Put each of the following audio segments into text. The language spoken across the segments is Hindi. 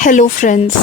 Hello friends.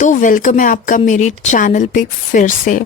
तो वेलकम है आपका मेरे चैनल पे फिर से।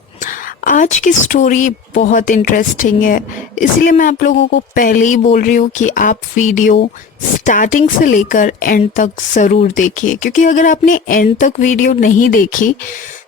आज की स्टोरी बहुत इंटरेस्टिंग है, इसलिए मैं आप लोगों को पहले ही बोल रही हूँ कि आप वीडियो स्टार्टिंग से लेकर एंड तक ज़रूर देखिए, क्योंकि अगर आपने एंड तक वीडियो नहीं देखी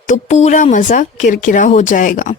तो पूरा मज़ा किरकिरा हो जाएगा।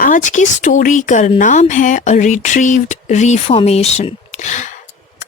आज की स्टोरी का नाम है अ रिट्रीव्ड रिफॉर्मेशन,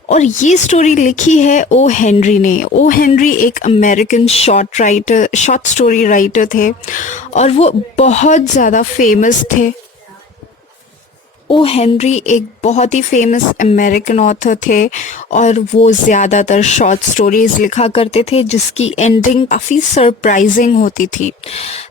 और ये स्टोरी लिखी है ओ हेनरी ने। ओ हेनरी एक अमेरिकन शॉर्ट स्टोरी राइटर थे, और वो बहुत ज़्यादा फेमस थे। ओ हेनरी एक बहुत ही फेमस अमेरिकन ऑथर थे, और वो ज़्यादातर शॉर्ट स्टोरीज लिखा करते थे जिसकी एंडिंग काफ़ी सरप्राइजिंग होती थी।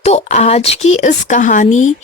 तो आज की इस कहानी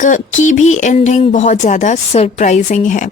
की भी एंडिंग बहुत ज़्यादा सरप्राइजिंग है।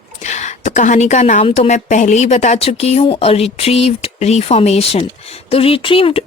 तो कहानी का नाम तो मैं पहले ही बता चुकी हूँ, अ रिट्रीव्ड रिफॉर्मेशन। तो रिट्रीव्ड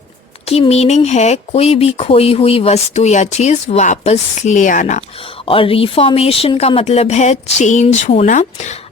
की मीनिंग है कोई भी खोई हुई वस्तु या चीज़ वापस ले आना, और रिफॉर्मेशन का मतलब है चेंज होना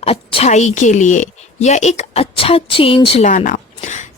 अच्छाई के लिए, या एक अच्छा चेंज लाना।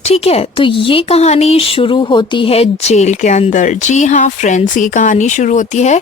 ठीक है, तो ये कहानी शुरू होती है जेल के अंदर। जी हाँ फ्रेंड्स, ये कहानी शुरू होती है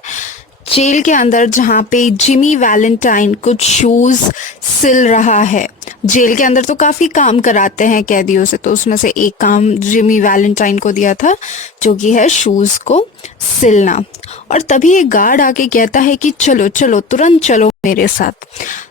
जेल के अंदर, जहाँ पे जिमी वैलेंटाइन कुछ शूज़ सिल रहा है। जेल के अंदर तो काफ़ी काम कराते हैं कैदियों से, तो उसमें से एक काम जिमी वैलेंटाइन को दिया था, जो कि है शूज़ को सिलना। और तभी एक गार्ड आके कहता है कि चलो चलो, तुरंत चलो मेरे साथ।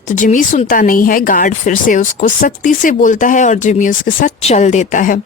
तो जिमी सुनता नहीं है, गार्ड फिर से उसको सख्ती से बोलता है और जिमी उसके साथ चल देता है।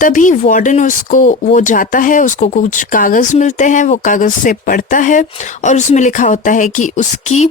तभी वार्डन उसको वो जाता है, उसको कुछ कागज़ मिलते हैं, वो कागज़ से पढ़ता है, और उसमें लिखा होता है कि उसकी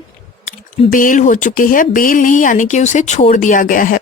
बेल हो चुकी है। बेल नहीं, यानी कि उसे छोड़ दिया गया है।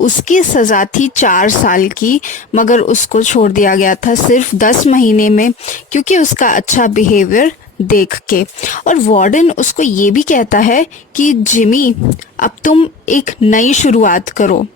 उसकी सज़ा थी 4 साल की, मगर उसको छोड़ दिया गया था सिर्फ 10 महीने में, क्योंकि उसका अच्छा बिहेवियर देख के। और वार्डन उसको ये भी कहता है कि जिमी, अब तुम एक नई शुरुआत करो।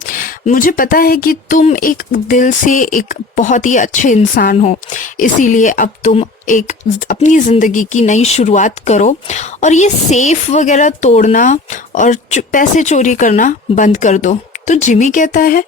मुझे पता है कि तुम एक दिल से एक बहुत ही अच्छे इंसान हो, इसीलिए अब तुम एक अपनी ज़िंदगी की नई शुरुआत करो, और ये सेफ वगैरह तोड़ना और पैसे चोरी करना बंद कर दो। तो जिमी कहता है,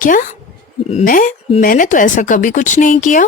क्या? मैंने तो ऐसा कभी कुछ नहीं किया।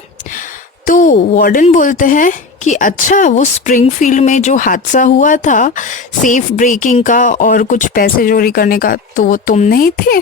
तो वार्डन बोलते हैं कि अच्छा, वो स्प्रिंगफील्ड में जो हादसा हुआ था सेफ ब्रेकिंग का और कुछ पैसे चोरी करने का, तो वो तुम नहीं थे?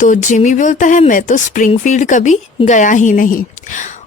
तो जिमी बोलता है, मैं तो स्प्रिंगफील्ड कभी गया ही नहीं।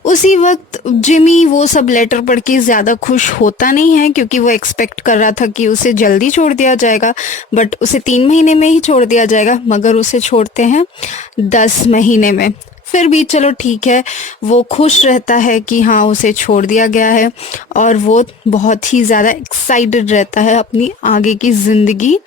उसी वक्त जिमी वो सब लेटर पढ़ के ज़्यादा खुश होता नहीं है, क्योंकि वो एक्सपेक्ट कर रहा था कि उसे जल्दी छोड़ दिया जाएगा, बट उसे 3 महीने में ही छोड़ दिया जाएगा, मगर उसे छोड़ते हैं 10 महीने में। फिर भी चलो ठीक है, वो खुश रहता है कि हाँ उसे छोड़ दिया गया है, और वो बहुत ही ज़्यादा एक्साइटेड रहता है अपनी आगे की ज़िंदगी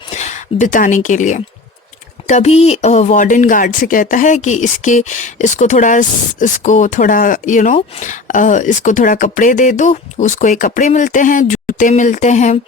बिताने के लिए। तभी वार्डन गार्ड से कहता है कि इसको थोड़ा इसको थोड़ा कपड़े दे दो। उसको एक कपड़े मिलते हैं, जूते मिलते हैं,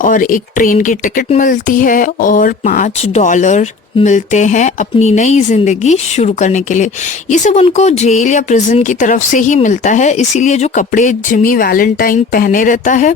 और एक ट्रेन की टिकट मिलती है, और $5 मिलते हैं अपनी नई ज़िंदगी शुरू करने के लिए। ये सब उनको जेल या प्रिजन की तरफ से ही मिलता है, इसीलिए जो कपड़े जिमी वैलेंटाइन पहने रहता है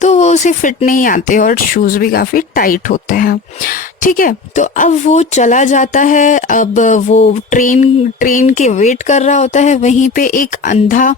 तो वो उसे फिट नहीं आते, और शूज़ भी काफ़ी टाइट होते हैं। ठीक है, तो अब वो चला जाता है। अब वो ट्रेन के वेट कर रहा होता है। वहीं पे एक अंधा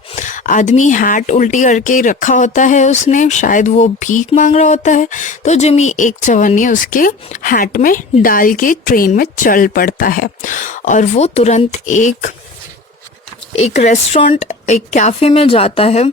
आदमी हैट उल्टी करके रखा होता है उसने, शायद वो भीख मांग रहा होता है। तो जिमी एक चवन्नी उसके हैट में डाल के ट्रेन में चल पड़ता है, और वो तुरंत एक रेस्टोरेंट, एक कैफ़े में जाता है,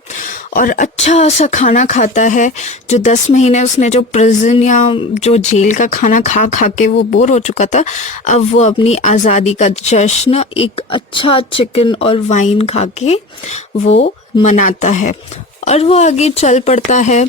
और अच्छा सा खाना खाता है। जो 10 महीने उसने जो प्रिजन या जो जेल का खाना खा खा के वो बोर हो चुका था, अब वो अपनी आज़ादी का जश्न एक अच्छा चिकन और वाइन खा के वो मनाता है, और वो आगे चल पड़ता है।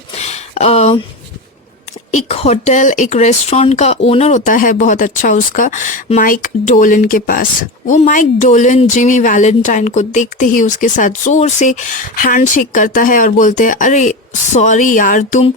एक रेस्टोरेंट का ओनर होता है बहुत अच्छा, उसका माइक डोलन के पास। वो माइक डोलन जिमी वैलेंटाइन को देखते ही उसके साथ ज़ोर से हैंडशेक करता है, और बोलते हैं, अरे सॉरी यार, तुम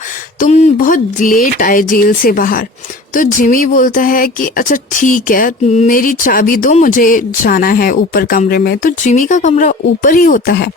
बहुत लेट आए जेल से बाहर। तो जिमी बोलता है कि अच्छा ठीक है, मेरी चाबी दो, मुझे जाना है ऊपर कमरे में। तो जिमी का कमरा ऊपर ही होता है।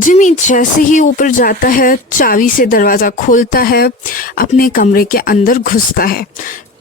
जिमी जैसे ही ऊपर जाता है, चाबी से दरवाज़ा खोलता है, अपने कमरे के अंदर घुसता है।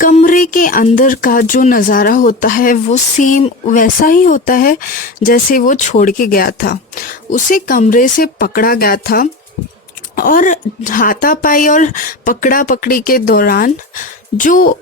कमरे के अंदर का जो नज़ारा होता है वो सेम वैसा ही होता है जैसे वो छोड़ के गया था। उसे कमरे से पकड़ा गया था और हाथापाई और पकड़ा पकड़ी के दौरान जो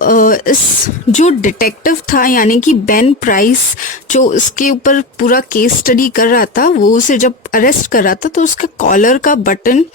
डिटेक्टिव था यानी कि बेन प्राइस, जो इसके ऊपर पूरा केस स्टडी कर रहा था, वो उसे जब अरेस्ट कर रहा था तो उसका कॉलर का बटन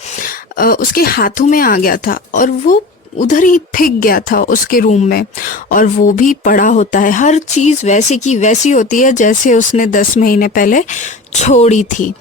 उसके हाथों में आ गया था और वो उधर ही फेंक गया था उसके रूम में, और वो भी पड़ा होता है। हर चीज़ वैसी की वैसी होती है जैसे उसने 10 महीने पहले छोड़ी थी।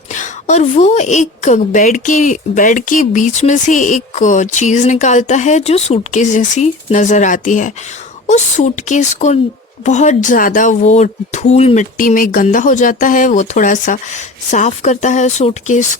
और वो एक बेड के बीच में से एक चीज़ निकालता है जो सूटकेस जैसी नज़र आती है। उस सूटकेस को बहुत ज़्यादा वो धूल मिट्टी में गंदा हो जाता है। वो थोड़ा सा साफ करता है सूटकेस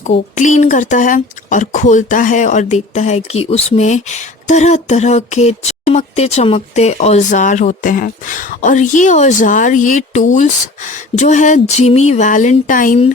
को क्लीन करता है और खोलता है और देखता है कि उसमें तरह तरह के चमकते चमकते औजार होते हैं। और ये औजार, ये टूल्स जो है जिमी वैलेंटाइन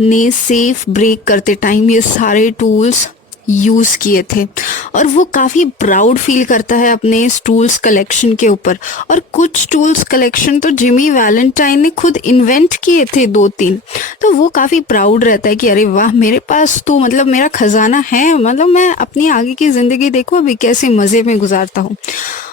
ने सेफ ब्रेक करते टाइम ये सारे टूल्स यूज़ किए थे। और वो काफ़ी प्राउड फील करता है अपने इस टूल्स कलेक्शन के ऊपर। और कुछ टूल्स कलेक्शन तो जिमी वैलेंटाइन ने खुद इन्वेंट किए थे 2-3, तो वो काफ़ी प्राउड रहता है कि अरे वाह, मेरे पास तो मतलब मेरा खजाना है, मतलब मैं अपनी आगे की ज़िंदगी देखो अभी कैसे मज़े में गुजारता हूँ।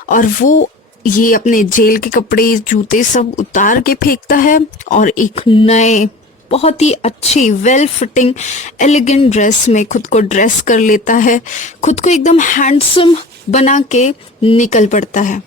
और वो ये अपने जेल के कपड़े जूते सब उतार के फेंकता है और एक नए बहुत ही अच्छी वेल फिटिंग एलिगेंट ड्रेस में खुद को ड्रेस कर लेता है, खुद को एकदम हैंडसम बना के निकल पड़ता है।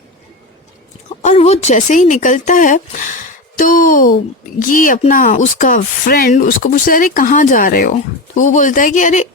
और वो जैसे ही निकलता है तो ये अपना उसका फ्रेंड उसको पूछता है, अरे कहाँ जा रहे हो? तो वो बोलता है कि अरे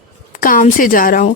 काम से जा रहा हूँ,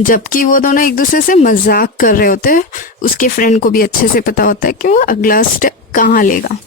जबकि वो दोनों एक दूसरे से मजाक कर रहे होते हैं। उसके फ्रेंड को भी अच्छे से पता होता है कि वो अगला स्टेप कहाँ लेगा।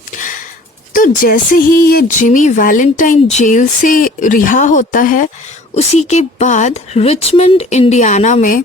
तो जैसे ही ये जिमी वैलेंटाइन जेल से रिहा होता है, उसी के बाद रिचमंड इंडियाना में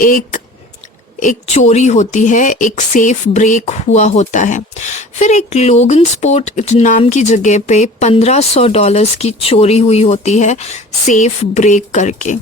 एक चोरी होती है, एक सेफ ब्रेक हुआ होता है। फिर एक लोगन स्पोर्ट नाम की जगह पे $1500 की चोरी हुई होती है सेफ ब्रेक करके।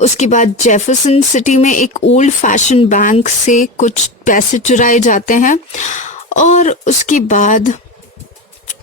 उसके बाद जेफरसन सिटी में एक ओल्ड फैशन बैंक से कुछ पैसे चुराए जाते हैं। और उसके बाद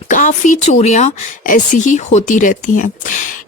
काफ़ी चोरियां ऐसी ही होती रहती हैं।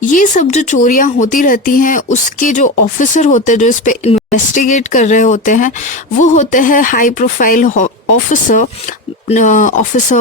ये सब जो चोरियां होती रहती हैं, उसके जो ऑफिसर होते हैं जो इस पे इन्वेस्टिगेट कर रहे होते हैं, वो होते हैं high profile officer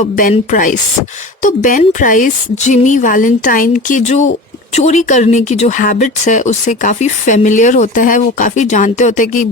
Ben price. तो बेन प्राइस जिमी वैलेंटाइन की जो चोरी करने की जो हैबिट्स है उससे काफ़ी फेमिलियर होता है। वो काफ़ी जानते होते हैं कि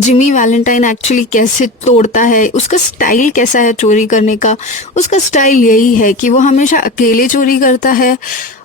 जिमी वैलेंटाइन एक्चुअली कैसे तोड़ता है, उसका स्टाइल कैसा है चोरी करने का। उसका स्टाइल यही है कि वो हमेशा अकेले चोरी करता है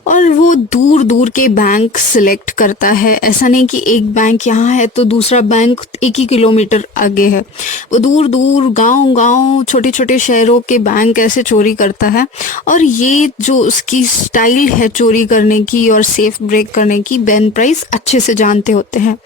और वो दूर दूर के बैंक सिलेक्ट करता है। ऐसा नहीं कि एक बैंक यहाँ है तो दूसरा बैंक 1 ही किलोमीटर आगे है। वो दूर दूर गांव छोटे छोटे शहरों के बैंक ऐसे चोरी करता है। और ये जो उसकी स्टाइल है चोरी करने की और सेफ ब्रेक करने की, बेन प्राइस अच्छे से जानते होते हैं।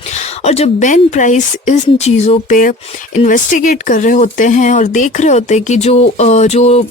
और जब बेन प्राइस इन चीज़ों पे इन्वेस्टिगेट कर रहे होते हैं और देख रहे होते हैं कि जो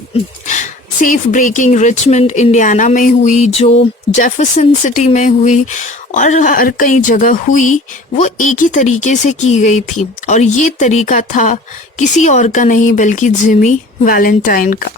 सेफ ब्रेकिंग रिचमंड इंडियाना में हुई, जो जेफरसन सिटी में हुई और हर कई जगह हुई, वो एक ही तरीके से की गई थी। और ये तरीका था किसी और का नहीं बल्कि जिमी वैलेंटाइन का।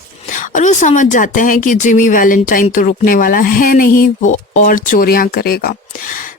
और वो समझ जाते हैं कि जिमी वैलेंटाइन तो रुकने वाला है नहीं, वो और चोरियां करेगा।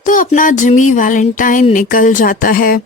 तो अपना जिमी वैलेंटाइन निकल जाता है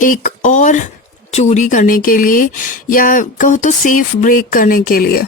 एक और चोरी करने के लिए, या कहो तो सेफ ब्रेक करने के लिए।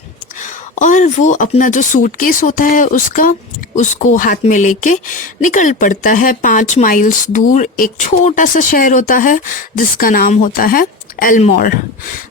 और वो अपना जो सूटकेस होता है उसको हाथ में लेके निकल पड़ता है 5 माइल्स दूर। एक छोटा सा शहर होता है जिसका नाम होता है एल्मोर।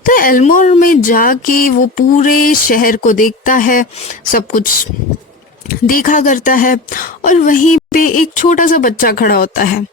तो एल्मोर में जाके वो पूरे शहर को देखता है, सब कुछ देखा करता है। और वहीं पे एक छोटा सा बच्चा खड़ा होता है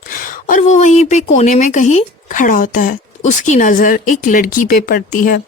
और वो वहीं पे कोने में कहीं खड़ा होता है। उसकी नज़र एक लड़की पे पड़ती है।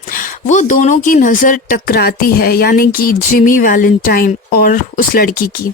वो दोनों की नज़र टकराती है, यानी कि जिमी वैलेंटाइन और उस लड़की की।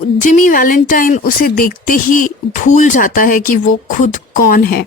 जिमी वैलेंटाइन उसे देखते ही भूल जाता है कि वो खुद कौन है,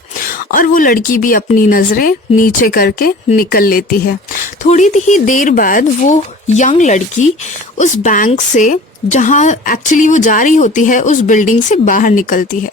और वो लड़की भी अपनी नज़रें नीचे करके निकल लेती है। थोड़ी ही देर बाद वो यंग लड़की उस बैंक से, जहाँ एक्चुअली वो जा रही होती है, उस बिल्डिंग से बाहर निकलती है।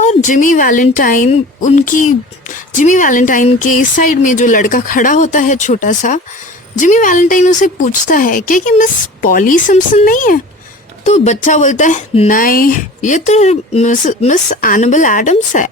और जिमी वैलेंटाइन के इस साइड में जो लड़का खड़ा होता है छोटा सा, जिमी वैलेंटाइन उसे पूछता है क्या कि मिस पॉली सिम्पसन नहीं है? तो बच्चा बोलता है नहीं, ये तो मिस एनाबेल एडम्स है,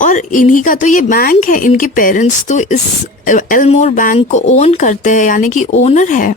और इन्हीं का तो ये बैंक है, इनके पेरेंट्स तो इस एल्मोर बैंक को ओन करते हैं, यानी कि ओनर है।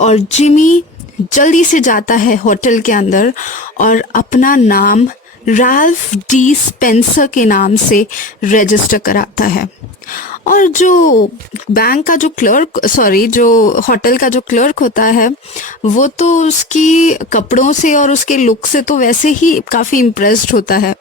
और जिमी जल्दी से जाता है होटल के अंदर और अपना नाम रैल्फ डी स्पेंसर के नाम से रजिस्टर कराता है। और जो बैंक का जो जो होटल का जो क्लर्क होता है, वो तो उसकी कपड़ों से और उसके लुक से तो वैसे ही काफ़ी इम्प्रेस्ड होता है,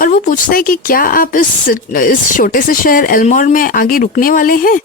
और वो पूछता है कि क्या आप इस छोटे से शहर एल्मोर में आगे रुकने वाले हैं?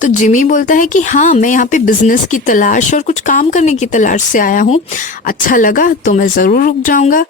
तो जिमी बोलता है कि हाँ, मैं यहाँ पे बिजनेस की तलाश और कुछ काम करने की तलाश से आया हूँ, अच्छा लगा तो मैं ज़रूर रुक जाऊँगा।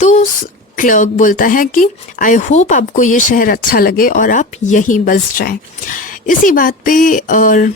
तो क्लर्क बोलता है कि आई होप आपको ये शहर अच्छा लगे और आप यहीं बस जाएं। इसी बात पे और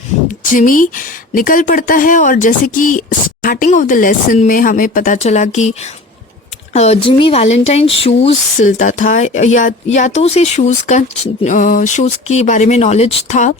जिमी निकल पड़ता है, और जैसे कि स्टार्टिंग ऑफ द लेसन में हमें पता चला कि जिमी वैलेंटाइन शूज़ सिलता था, या तो उसे शूज़ के बारे में नॉलेज था,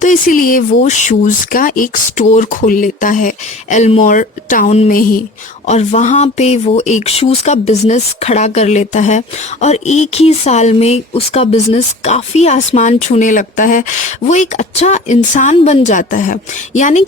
तो इसीलिए वो शूज़ का एक स्टोर खोल लेता है एल्मोर टाउन में ही, और वहाँ पे वो एक शूज़ का बिज़नेस खड़ा कर लेता है, और एक ही साल में उसका बिज़नेस काफ़ी आसमान छूने लगता है। वो एक अच्छा इंसान बन जाता है, यानी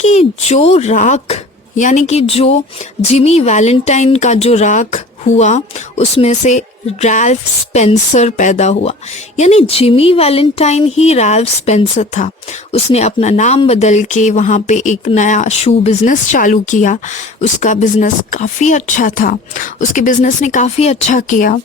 कि जो जिमी वैलेंटाइन का जो राख हुआ, उसमें से रैल्फ स्पेंसर पैदा हुआ, यानी जिमी वैलेंटाइन ही रैल्फ स्पेंसर था। उसने अपना नाम बदल के वहाँ पे एक नया शू बिज़नेस चालू किया। उसका बिज़नेस काफ़ी अच्छा था, उसके बिज़नेस ने काफ़ी अच्छा किया,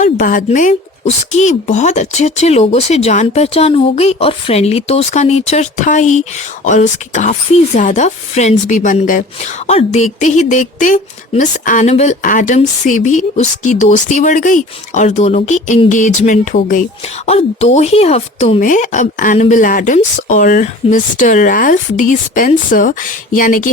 और बाद में उसकी बहुत अच्छे लोगों से जान पहचान हो गई, और फ्रेंडली तो उसका नेचर था ही, और उसके काफ़ी ज़्यादा फ्रेंड्स भी बन गए। और देखते ही देखते मिस एनाबेल एडम्स से भी उसकी दोस्ती बढ़ गई, और दोनों की एंगेजमेंट हो गई। और 2 ही हफ्तों में अब एनाबेल एडम्स और मिस्टर रैल्फ डी स्पेंसर, यानी कि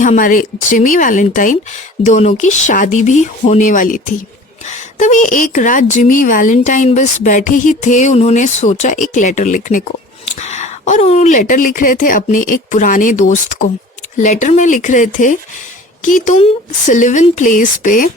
हमारे जिमी वैलेंटाइन, दोनों की शादी भी होने वाली थी। तभी एक रात जिमी वैलेंटाइन बस बैठे ही थे, उन्होंने सोचा एक लेटर लिखने को, और वो लेटर लिख रहे थे अपने एक पुराने दोस्त को। लेटर में लिख रहे थे कि तुम सिल्वन प्लेस पे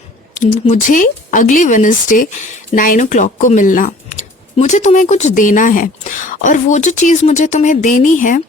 मुझे अगले वेडनेसडे 9 o'clock को मिलना, मुझे तुम्हें कुछ देना है, और वो जो चीज़ मुझे तुम्हें देनी है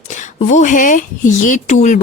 वो है ये टूल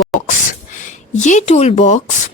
बॉक्स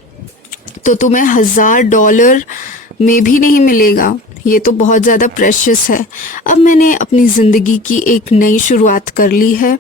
तो तुम्हें $1000 में भी नहीं मिलेगा, ये तो बहुत ज़्यादा प्रेशियस है। अब मैंने अपनी ज़िंदगी की एक नई शुरुआत कर ली है,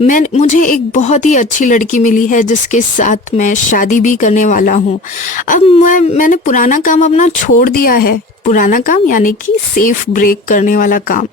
मुझे एक बहुत ही अच्छी लड़की मिली है जिसके साथ मैं शादी भी करने वाला हूँ। अब मैंने पुराना काम अपना छोड़ दिया है, पुराना काम यानी कि सेफ ब्रेक करने वाला काम।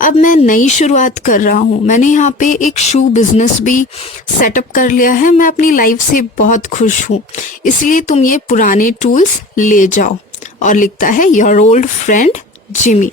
अब मैं नई शुरुआत कर रहा हूँ, मैंने यहाँ पे एक शू बिज़नेस भी सेटअप कर लिया है, मैं अपनी लाइफ से बहुत खुश हूँ, इसलिए तुम ये पुराने टूल्स ले जाओ। और लिखता है योर ओल्ड फ्रेंड जिमी।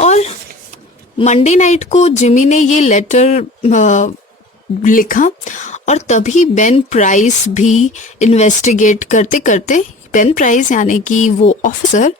और मंडे नाइट को जिमी ने ये लेटर लिखा, और तभी बेन प्राइस भी इन्वेस्टिगेट करते करते, बेन प्राइस यानी कि वो ऑफिसर,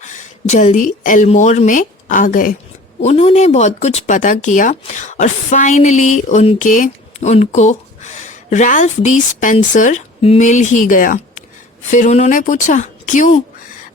जल्दी एल्मोर में आ गए। उन्होंने बहुत कुछ पता किया, और फाइनली उनको रैल्फ डी स्पेंसर मिल ही गया। फिर उन्होंने पूछा, क्यों,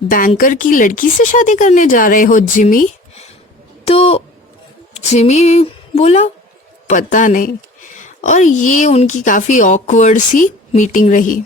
बैंकर की लड़की से शादी करने जा रहे हो जिमी? तो जिमी बोला, पता नहीं। और ये उनकी काफ़ी ऑकवर्ड सी मीटिंग रही।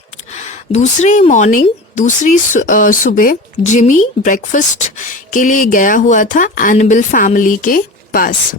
दूसरी सुबह जिमी ब्रेकफास्ट के लिए गया हुआ था एनाबेल फैमिली के पास,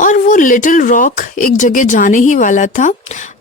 और वो लिटिल रॉक एक जगह जाने ही वाला था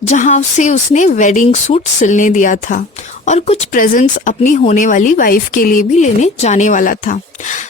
जहाँ से उसने वेडिंग सूट सिलने दिया था, और कुछ प्रेजेंट्स अपनी होने वाली वाइफ के लिए भी लेने जाने वाला था।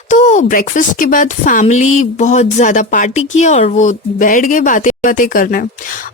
तो ब्रेकफास्ट के बाद फैमिली बहुत ज़्यादा पार्टी किया, और वो बैठ गए बातें करने।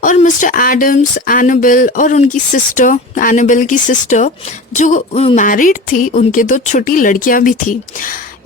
और मिस्टर एडम्स, एनाबेल और उनकी सिस्टर, एनाबेल की सिस्टर जो मैरिड थी, उनके 2 छोटी लड़कियां भी थी।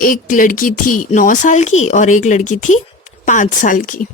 एक लड़की थी 9 साल की और एक लड़की थी 5 साल की।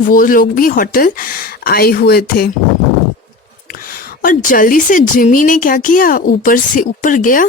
वो लोग भी होटल आए हुए थे, और जल्दी से जिमी ने क्या किया, ऊपर गया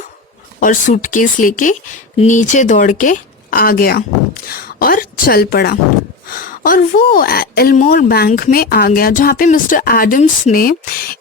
और सूटकेस लेके नीचे दौड़ के आ गया और चल पड़ा और वो एल्मोर बैंक में आ गया जहाँ पे मिस्टर एडम्स ने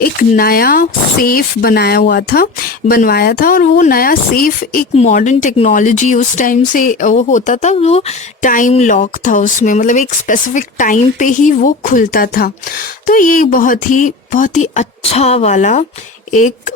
एक नया सेफ बनवाया था और वो नया सेफ एक मॉडर्न टेक्नोलॉजी उस टाइम से वो होता था, वो टाइम लॉक था उसमें, मतलब एक स्पेसिफिक टाइम पे ही वो खुलता था। तो ये बहुत ही अच्छा वाला एक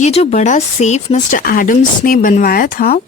ये जो बड़ा सेफ मिस्टर एडम्स ने बनवाया था,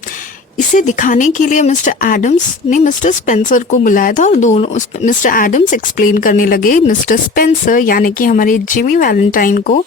इसे दिखाने के लिए मिस्टर एडम्स ने मिस्टर स्पेंसर को बुलाया था और दोनों मिस्टर एडम्स एक्सप्लेन करने लगे मिस्टर स्पेंसर यानी कि हमारे जिमी वैलेंटाइन को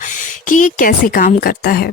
कि ये कैसे काम करता है।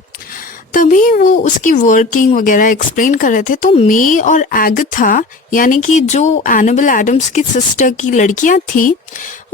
तभी वो उसकी वर्किंग वगैरह एक्सप्लेन कर रहे थे तो मे और एगथा यानी कि जो एनाबेल एडम्स की सिस्टर की लड़कियां थी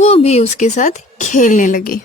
वो भी उसके साथ खेलने लगी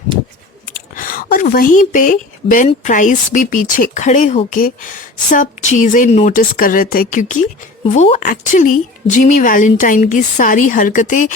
और वहीं पे बेन प्राइस भी पीछे खड़े होके सब चीज़ें नोटिस कर रहे थे क्योंकि वो एक्चुअली जिमी वैलेंटाइन की सारी हरकतें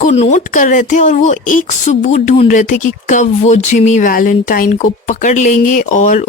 को नोट कर रहे थे और वो एक सबूत ढूंढ रहे थे कि कब वो जिमी वैलेंटाइन को पकड़ लेंगे और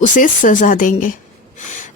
उसे सजा देंगे।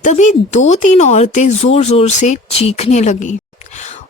तभी 2-3 औरतें जोर जोर से चीखने लगी।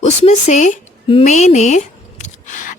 उसमें से मे ने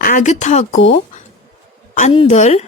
एगथा को अंदर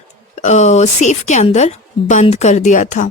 सेफ के अंदर बंद कर दिया था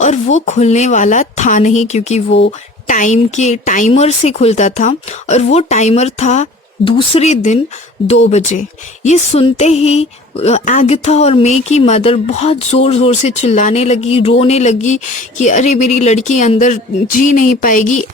और वो खुलने वाला था नहीं क्योंकि वो टाइमर से खुलता था और वो टाइमर था दूसरे दिन 2 बजे। ये सुनते ही एगथा और मे की मदर बहुत ज़ोर ज़ोर से चिल्लाने लगी, रोने लगी कि अरे मेरी लड़की अंदर जी नहीं पाएगी,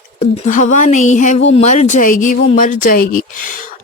हवा नहीं है, वो मर जाएगी।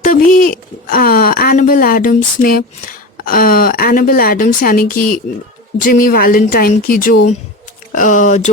तभी एनाबेल एडम्स यानी कि जिमी वैलेंटाइन की जो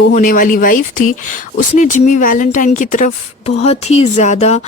होने वाली वाइफ थी, उसने जिमी वैलेंटाइन की तरफ बहुत ही ज़्यादा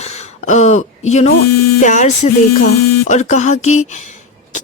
प्यार से देखा और कहा कि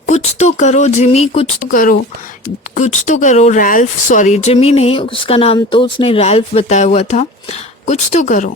कुछ तो करो जिमी, कुछ तो करो रैल्फ, सॉरी जिमी नहीं, उसका नाम तो उसने रैल्फ बताया हुआ था, कुछ तो करो।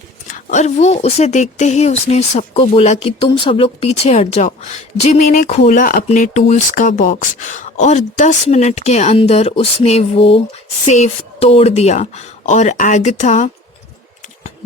और वो उसे देखते ही उसने सबको बोला कि तुम सब लोग पीछे हट जाओ। जिमी ने खोला अपने टूल्स का बॉक्स और 10 मिनट के अंदर उसने वो सेफ तोड़ दिया और एगथा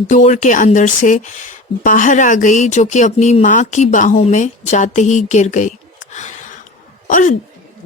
डोर के अंदर से बाहर आ गई जो कि अपनी माँ की बाहों में जाते ही गिर गई। और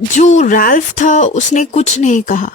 जो रैल्फ था उसने कुछ नहीं कहा,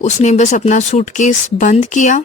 उसने बस अपना सूटकेस बंद किया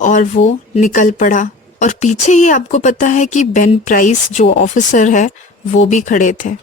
और वो निकल पड़ा। और पीछे ही आपको पता है कि बेन प्राइस जो ऑफिसर है वो भी खड़े थे।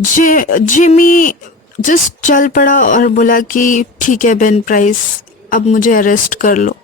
जिमी जस्ट चल पड़ा और बोला कि ठीक है बेन प्राइस, अब मुझे अरेस्ट कर लो,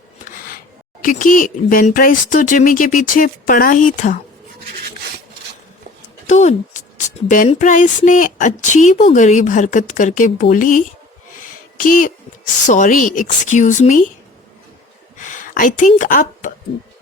क्योंकि बेन प्राइस तो जिमी के पीछे पड़ा ही था। तो बेन प्राइस ने अजीब व गरीब हरकत करके बोली कि sorry, excuse me, I think आप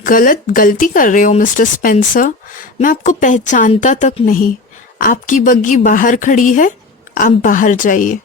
गलती कर रहे हो मिस्टर स्पेंसर, मैं आपको पहचानता तक नहीं, आपकी बग्गी बाहर खड़ी है, आप बाहर जाइए।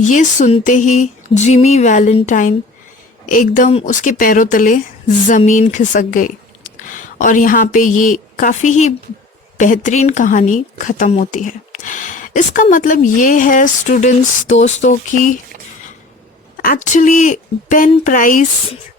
ये सुनते ही जिमी वैलेंटाइन एकदम उसके पैरों तले ज़मीन खिसक गई और यहाँ पे ये काफ़ी ही बेहतरीन कहानी ख़त्म होती है। इसका मतलब ये है स्टूडेंट्स, दोस्तों, कि एक्चुअली बेन प्राइस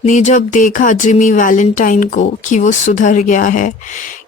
ने जब देखा जिमी वैलेंटाइन को कि वो सुधर गया है,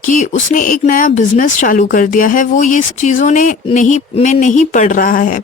कि उसने एक नया बिजनेस चालू कर दिया है, वो ये सब चीज़ों में नहीं पड़ रहा है,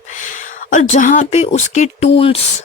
और जहाँ पे उसके टूल्स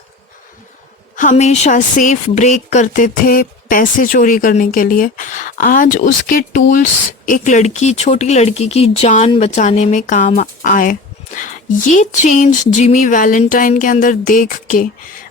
हमेशा सेफ ब्रेक करते थे पैसे चोरी करने के लिए, आज उसके टूल्स एक छोटी लड़की की जान बचाने में काम आए। ये चेंज जिमी वैलेंटाइन के अंदर देख के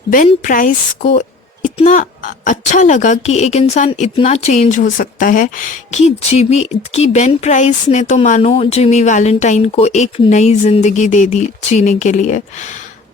बेन प्राइस को इतना अच्छा लगा कि एक इंसान इतना चेंज हो सकता है कि बेन प्राइस ने तो मानो जिमी वैलेंटाइन को एक नई जिंदगी दे दी जीने के लिए।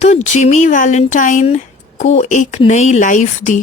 तो जिमी वैलेंटाइन को एक नई लाइफ दी,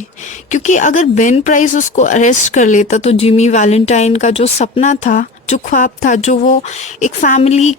क्योंकि अगर बेन प्राइस उसको अरेस्ट कर लेता तो जिमी वैलेंटाइन का जो सपना था, जो ख्वाब था, जो वो एक फैमिली,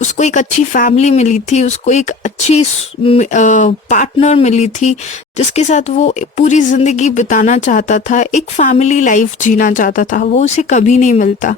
उसको एक अच्छी फैमिली मिली थी, उसको एक अच्छी पार्टनर मिली थी जिसके साथ वो पूरी ज़िंदगी बिताना चाहता था, एक फैमिली लाइफ जीना चाहता था, वो उसे कभी नहीं मिलता।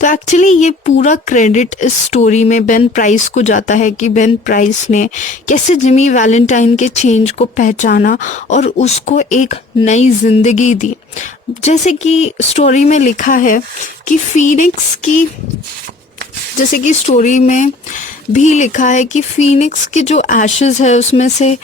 तो एक्चुअली ये पूरा क्रेडिट इस स्टोरी में बेन प्राइस को जाता है कि बेन प्राइस ने कैसे जिमी वैलेंटाइन के चेंज को पहचाना और उसको एक नई ज़िंदगी दी। जैसे कि स्टोरी में लिखा है कि फीनिक्स की, जैसे कि स्टोरी में भी लिखा है कि फीनिक्स की जो एशेस है उसमें से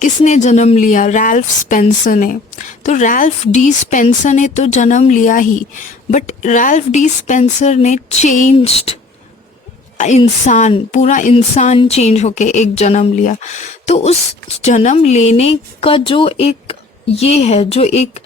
किसने जन्म लिया, रैल्फ स्पेंसर ने। तो रैल्फ डी स्पेंसर ने तो जन्म लिया ही, बट रैल्फ डी स्पेंसर ने चेंज्ड इंसान, पूरा इंसान चेंज होके एक जन्म लिया। तो उस जन्म लेने का जो एक ये है, जो एक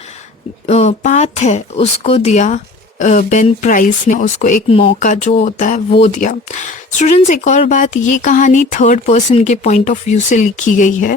पाथ है, उसको दिया बेन प्राइस ने, उसको एक मौका जो होता है वो दिया। स्टूडेंट्स, एक और बात, ये कहानी थर्ड पर्सन के पॉइंट ऑफ व्यू से लिखी गई है।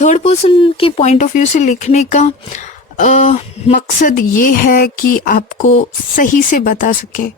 थर्ड पर्सन के पॉइंट ऑफ व्यू से लिखने का मकसद ये है कि आपको सही से बता सके,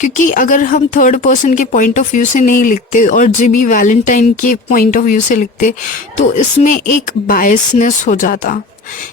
क्योंकि अगर हम थर्ड पर्सन के पॉइंट ऑफ व्यू से नहीं लिखते और जिमी वैलेंटाइन के पॉइंट ऑफ व्यू से लिखते तो इसमें एक बायसनेस हो जाता।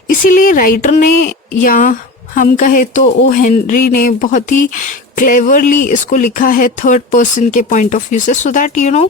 इसीलिए राइटर ने, या हम कहे तो ओ हेनरी ने, बहुत ही क्लेवरली इसको लिखा है थर्ड पर्सन के पॉइंट ऑफ व्यू से, सो दैट यू नो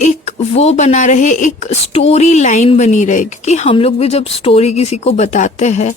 एक वो बना रहे, एक स्टोरी लाइन बनी रहे। क्योंकि हम लोग भी जब स्टोरी किसी को बताते हैं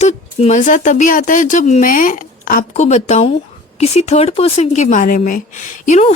तो मज़ा तभी आता है जब मैं आपको बताऊं किसी थर्ड पर्सन के बारे में,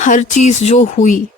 हर चीज़ जो हुई,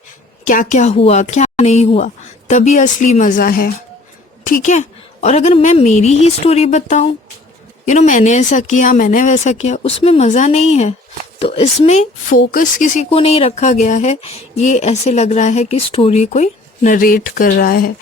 क्या क्या हुआ, क्या नहीं हुआ, तभी असली मज़ा है। ठीक है। और अगर मैं मेरी ही स्टोरी बताऊं, मैंने ऐसा किया, मैंने वैसा किया, उसमें मज़ा नहीं है। तो इसमें फोकस किसी को नहीं रखा गया है, ये ऐसे लग रहा है कि स्टोरी कोई नरेट कर रहा है।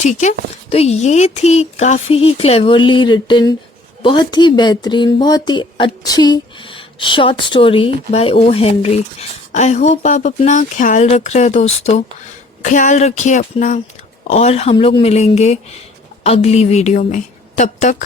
ठीक है। तो ये थी काफ़ी ही क्लेवरली रिटन, बहुत ही बेहतरीन, बहुत ही अच्छी short story by O Henry. I hope आप अपना ख्याल रख रहे हैं दोस्तों, ख्याल रखिए अपना, और हम लोग मिलेंगे अगली वीडियो में। तब तक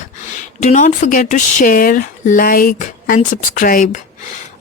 do not forget to share, like and subscribe.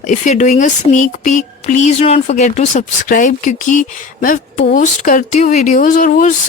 If you're doing a sneak peek, please do not forget to subscribe, क्योंकि मैं पोस्ट करती हूँ वीडियोस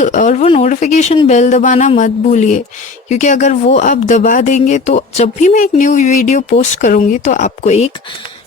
और वो नोटिफिकेशन बेल दबाना मत भूलिए, क्योंकि अगर वो आप दबा देंगे तो जब भी मैं एक न्यू वीडियो पोस्ट करूँगी तो आपको एक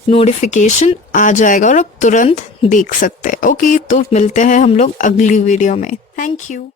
नोटिफिकेशन आ जाएगा और आप तुरंत देख सकते हैं। ओके, तो मिलते हैं हम लोग अगली वीडियो में। Thank you.